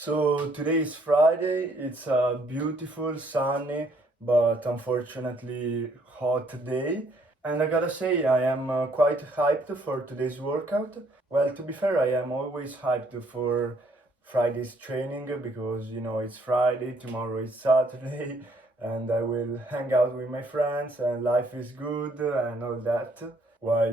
So today is Friday. It's a beautiful, sunny, but unfortunately hot day. And I gotta say, I am quite hyped for today's workout. Well, to be fair, I am always hyped for Friday's training because it's Friday, tomorrow is Saturday, and I will hang out with my friends, and life is good and all that. While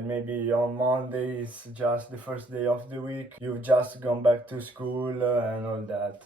maybe on Monday is just the first day of the week, you've just gone back to school and all that.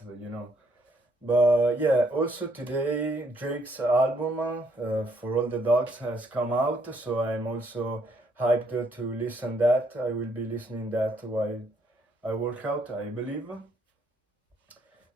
But yeah, also today Drake's album For All the Dogs has come out, so I'm also hyped to listen that. I will be listening that while I work out, I believe.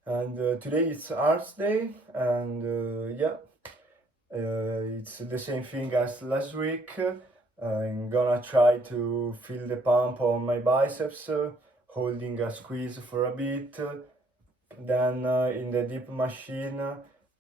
And today it's Arts Day, and it's the same thing as last week. I'm gonna try to feel the pump on my biceps, holding a squeeze for a bit. Then in the dip machine,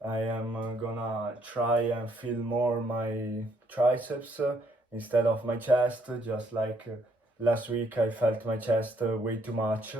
I am gonna try and feel more my triceps instead of my chest, just like last week I felt my chest way too much.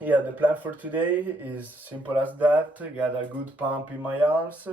Yeah, the plan for today is simple as that. Get a good pump in my arms,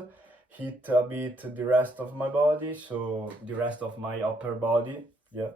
hit a bit the rest of my body, so the rest of my upper body. Yeah.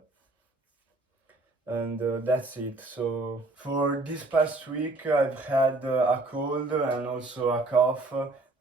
And that's it. So for this past week, I've had a cold and also a cough,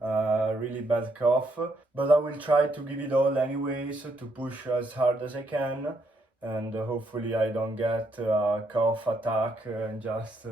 a really bad cough. But I will try to give it all anyways, to push as hard as I can, and hopefully I don't get a cough attack and just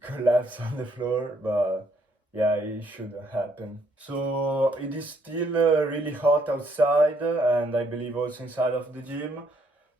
collapse on the floor. But yeah, it should happen. So it is still really hot outside, and I believe also inside of the gym.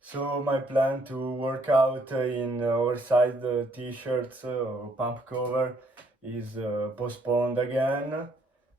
So my plan to work out in oversized t-shirts or pump cover is postponed again.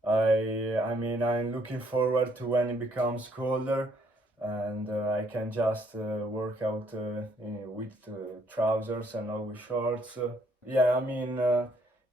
I mean, I'm looking forward to when it becomes colder and I can just work out with trousers and not with shorts. Yeah, I mean,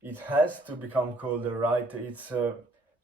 it has to become colder, right? It's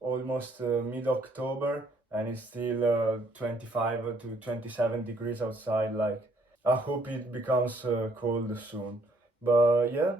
almost mid-October and it's still 25 to 27 degrees outside. Like, I hope it becomes cold soon. But yeah,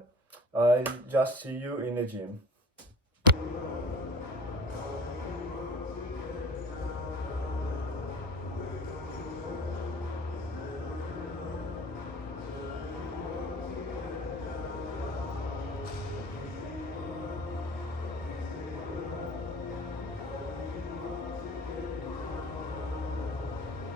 I'll just see you in the gym.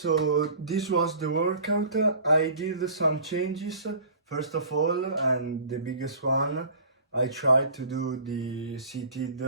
So this was the workout. I did some changes. First of all, and the biggest one, I tried to do the seated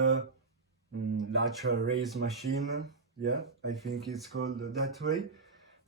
lateral raise machine. Yeah, I think it's called that way.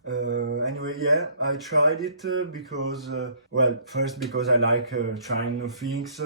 Anyway, yeah, I tried it because, well, first because I like trying new things,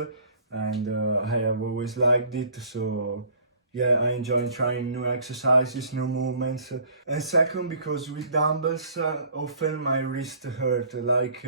and I have always liked it, so yeah, I enjoy trying new exercises, new movements. And second, because with dumbbells, often my wrist hurt, like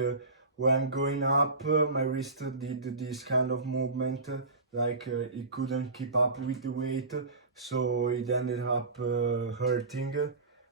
when going up, my wrist did this kind of movement, like it couldn't keep up with the weight, so it ended up hurting,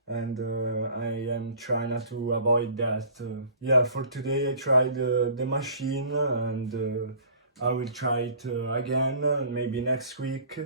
and I am trying to avoid that. Yeah, for today I tried the machine, and I will try it again, maybe next week,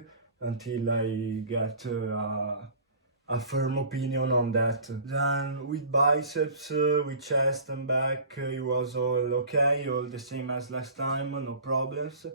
until I get a firm opinion on that. Then with biceps, with chest and back, it was all okay, all the same as last time, no problems.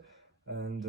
And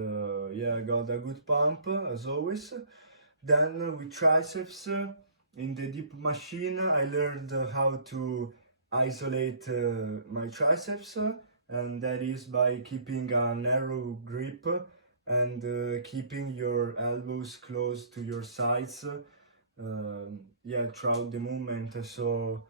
yeah, I got a good pump as always. Then with triceps, in the dip machine, I learned how to isolate my triceps, and that is by keeping a narrow grip and keeping your elbows close to your sides, yeah, throughout the movement. So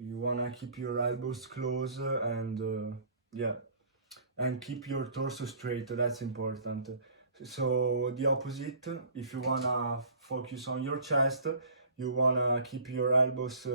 you wanna keep your elbows close, and yeah, and keep your torso straight. That's important. So the opposite, if you wanna focus on your chest, you wanna keep your elbows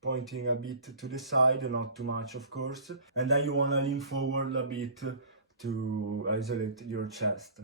pointing a bit to the side, not too much of course, and then you wanna lean forward a bit to isolate your chest.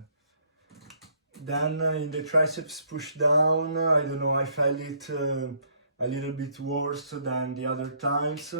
Then in the triceps push down, I don't know, I felt it a little bit worse than the other times,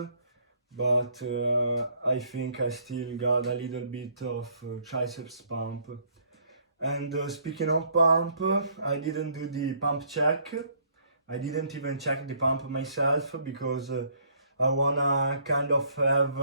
but I think I still got a little bit of triceps pump. And speaking of pump, I didn't do the pump check. I didn't even check the pump myself because I wanna kind of have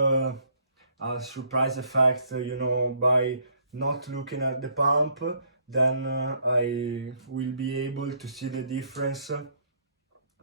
a surprise effect, you know, by not looking at the pump. Then I will be able to see the difference.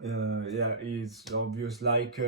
Yeah, it's obvious, like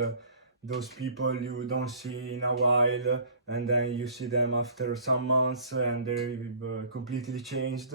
those people you don't see in a while, and then you see them after some months and they've completely changed.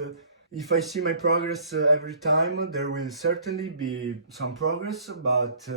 If I see my progress every time, there will certainly be some progress, but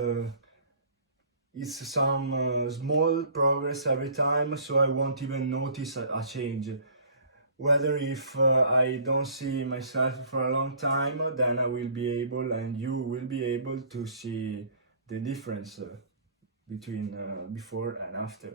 it's some small progress every time, so I won't even notice a change. Whether if I don't see myself for a long time, then I will be able, and you will be able to see the difference between before and after.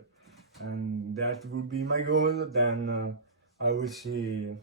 And that would be my goal. Then I will see,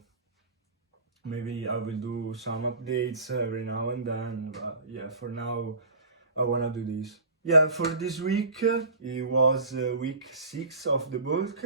maybe I will do some updates every now and then. But yeah, for now, I wanna do this. Yeah, for this week, it was week 6 of the bulk.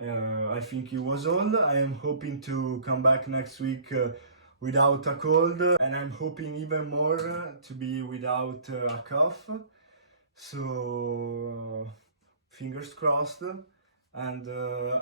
I think it was all. I am hoping to come back next week without a cold, and I'm hoping even more to be without a cough. So, fingers crossed. And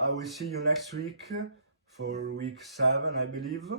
I will see you next week for week 7, I believe.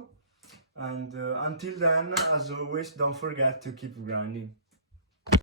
And until then, as always, don't forget to keep grinding.